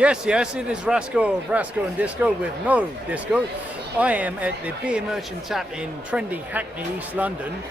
Yes, it is Rasko of Rasko and Disco with no disco. I am at the Beer Merchant Tap in trendy Hackney, East London,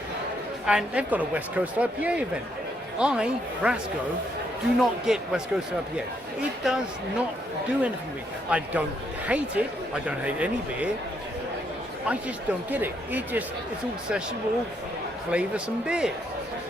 and they've got a West Coast IPA event. I, Rasko, do not get West Coast IPA. It does not do anything for me. I don't hate it. I don't hate any beer. I just don't get it. It's all sessionable, flavoursome beer.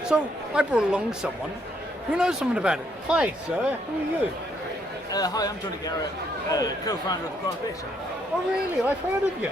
So I brought along someone who knows something about it. Hi, sir. Who are you? Hi, I'm Jonny Garrett, co-founder of the Craft Beer Show. Oh, really? I've heard of you.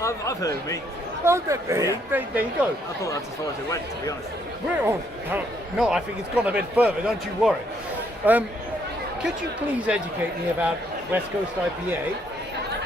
I've heard of me. Oh, there you go. I thought that's as far as it went, to be honest. No, I think it's gone a bit further. Don't you worry. Could you please educate me about West Coast IPA?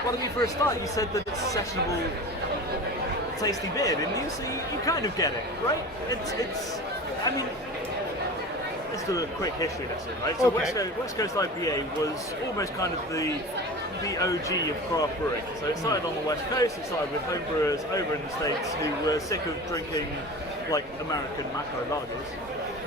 Well, I mean, for a start, you said that it's sessionable, tasty beer, didn't you? So you kind of get it, right? I mean, let's do a quick history lesson, right? So Okay. West Coast IPA was almost kind of the OG of craft brewing. So it started on the West Coast, it started with home brewers over in the States who were sick of drinking like American macro lagers.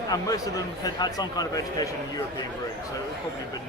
And most of them had had some kind of education in European brewing, so it was probably been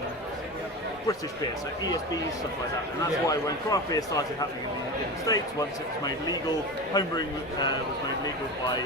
British beer, so ESBs, stuff like that. And that's why when craft beer started happening in the States, once it was made legal, homebrewing was made legal by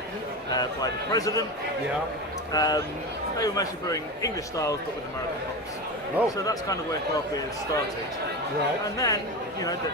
the president. Yeah. They were mostly brewing English styles but with American hops. Oh. So that's kind of where craft beer started. Right. And then,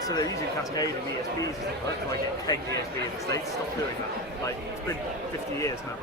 so they're using Cascade and ESBs and stuff like that. So I get keg ESB in the States. Stop doing that. Like, it's been 50 years now.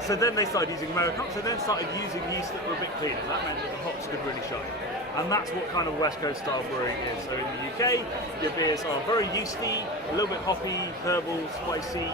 So then they started using American hops, and then started using yeast that were a bit cleaner. That meant that the hops could really shine. And that's what kind of West Coast style brewing is. So in the UK, your beers are very yeasty, a little bit hoppy, herbal, spicy,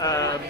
and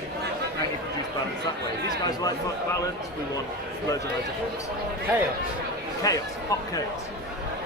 you produce balance that way. These guys like balance, we want loads and loads of hops. Chaos. Hop chaos.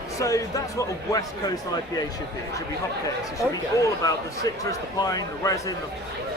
So that's what a West Coast IPA should be. It should be hop chaos. It should be all about the citrus, the pine, the resin,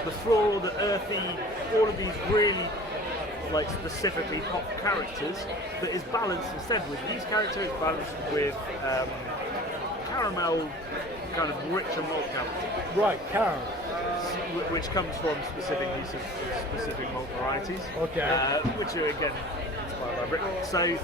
the floral, the earthy, all of these really like specifically hop characters that is balanced instead with these characters, balanced with caramel, kind of richer malt character. Right, caramel. Which comes from specific use of specific malt varieties. Okay. Which are again inspired by Britain. So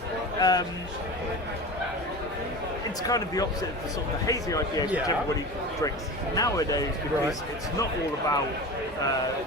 it's kind of the opposite of the sort of the hazy IPAs which everybody drinks nowadays, because it's not all about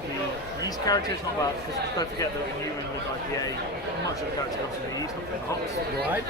the yeast character. It's not about, because don't forget that when you in with IPA, much of the character comes from the yeast, not from the hops. Right.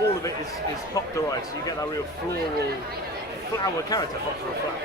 All of it is hop derived, so you get that real floral flower character, hop for a flower.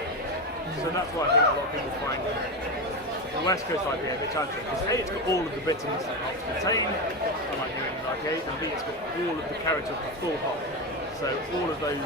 So that's why I think a lot of people find the West Coast IPA a bit challenging, because A, it's got all of the bitterness that hops contain, unlike New England IPAs, and B, it's got all of the character of the full hop. So all of those,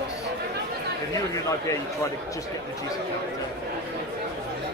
in New England IPA you try to just get the juicy character.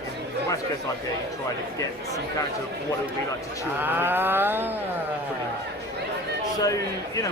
In the West Coast IPA you try to get some character of what it would be like to chew on a week. So,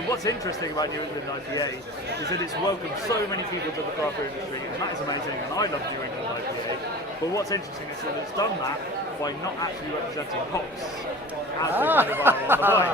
what's interesting about New England IPA is that it's welcomed so many people to the craft beer industry, and that is amazing, and I love New England IPA. But what's interesting is that it's done that by not actually representing hops as they kind of are on the way.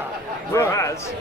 Whereas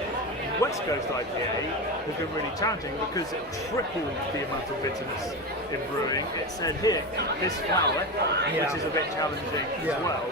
West Coast IPA has been really challenging because it tripled the amount of bitterness in brewing. It said here, this flower, which is a bit challenging as well.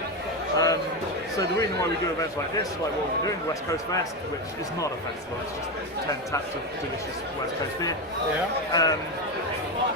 So the reason why we do events like this, like what we're doing, West Coast Fest, which is not a festival, it's just 10 taps of delicious West Coast beer.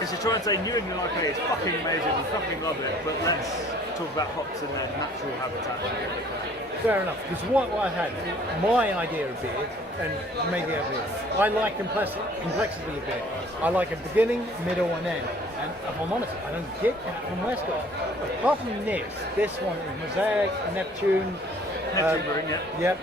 Is to try and say New England IPA is fucking amazing, we fucking love it, but let's talk about hops in their natural habitat. Fair enough, because what I had, my idea of beer, and maybe I like complexity of beer. I like a beginning, middle, and end. And if I'm honest, I don't get that from West Coast. Apart from this one is Mosaic, Neptune. Brewing, Yep.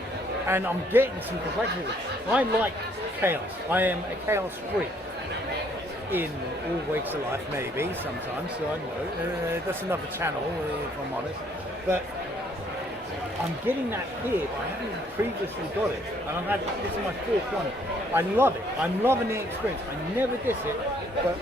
And I'm getting some complexity. I like chaos. I am a chaos freak. In all weeks of life, maybe, sometimes, so I know. That's another channel, if I'm honest. But I'm getting that here, but I haven't previously got it. And this is my fourth one. I love it. I'm loving the experience. I never diss it. But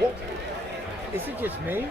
what? Is it just me?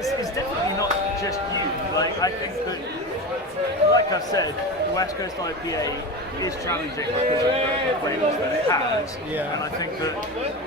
It's definitely not just you. Like, I think that, like I've said, the West Coast IPA is challenging because of the flavours that it has. Yeah. And I think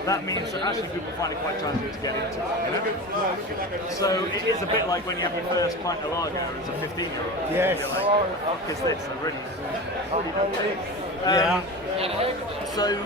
that means that actually people find it quite challenging to get into. You know? So it is a bit like when you have your first pint of lager as a 15-year-old. Yes. You're like, what the fuck is this? I really don't get it. Yeah. So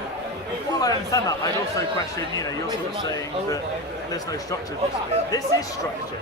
while I understand that, I'd also question, you're sort of saying that there's no structure to this beer. This is structure.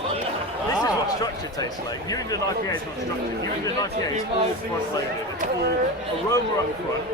This is what structure tastes like. New England IPA is not structured. New England IPA is all front loaded. It's all aroma up front,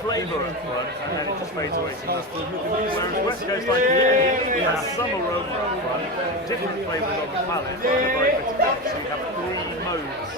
flavour up front, and then it just fades away to nothing. Whereas West Coast IPA has some aroma up front, different flavours on the palate, and a very bitter taste. So you have 3 modes,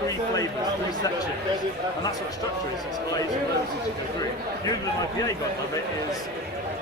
3 flavours, 3 sections, and that's what structure is. It's highs and lows as you go through. New England IPA, God love it, is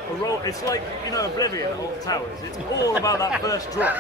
a roll. It's like Oblivion at Alton Towers. It's all about that first drop,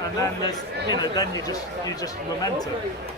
and then there's then you just momentum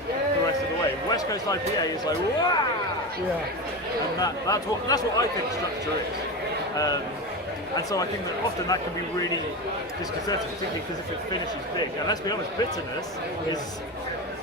the rest of the way. West Coast IPA is like wow, and that's what I think structure is. And so I think that often that can be really disconcerting, particularly because if it finishes big. And let's be honest, bitterness is,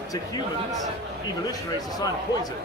to humans, evolutionary, is a sign of poison.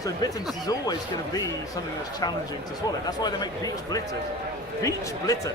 So bitterness is always going to be something that's challenging to swallow. That's why they make beach blitters. Bleach bitter,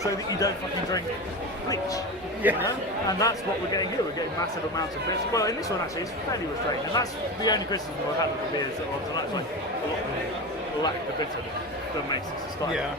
so that you don't fucking drink bleach. Yeah. And that's what we're getting here. We're getting massive amounts of bitters. Well, in this one actually, it's fairly restrained, and that's the only criticism I've had of the beers that are on tonight. It's like a lot of them lack the bitter that makes it a style. Yeah.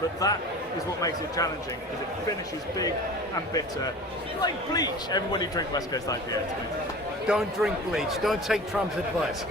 But that is what makes it challenging, because it finishes big and bitter. Like bleach. Everybody drink West Coast IPA. Don't drink bleach. Don't take Trump's advice.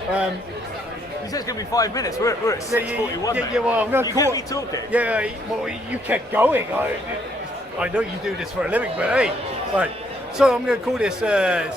You said it's going to be 5 minutes. We're at 6:41 now. Yeah, well, I'm not you cool. get me talking. Yeah, well, you kept going. I know you do this for a living, but hey, right. So I'm going to call this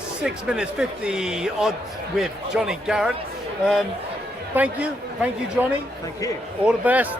6 minutes 50 odd with Jonny Garrett. Thank you, Johnny. Thank you. All the best.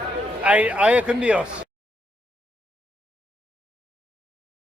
Ay con Dios.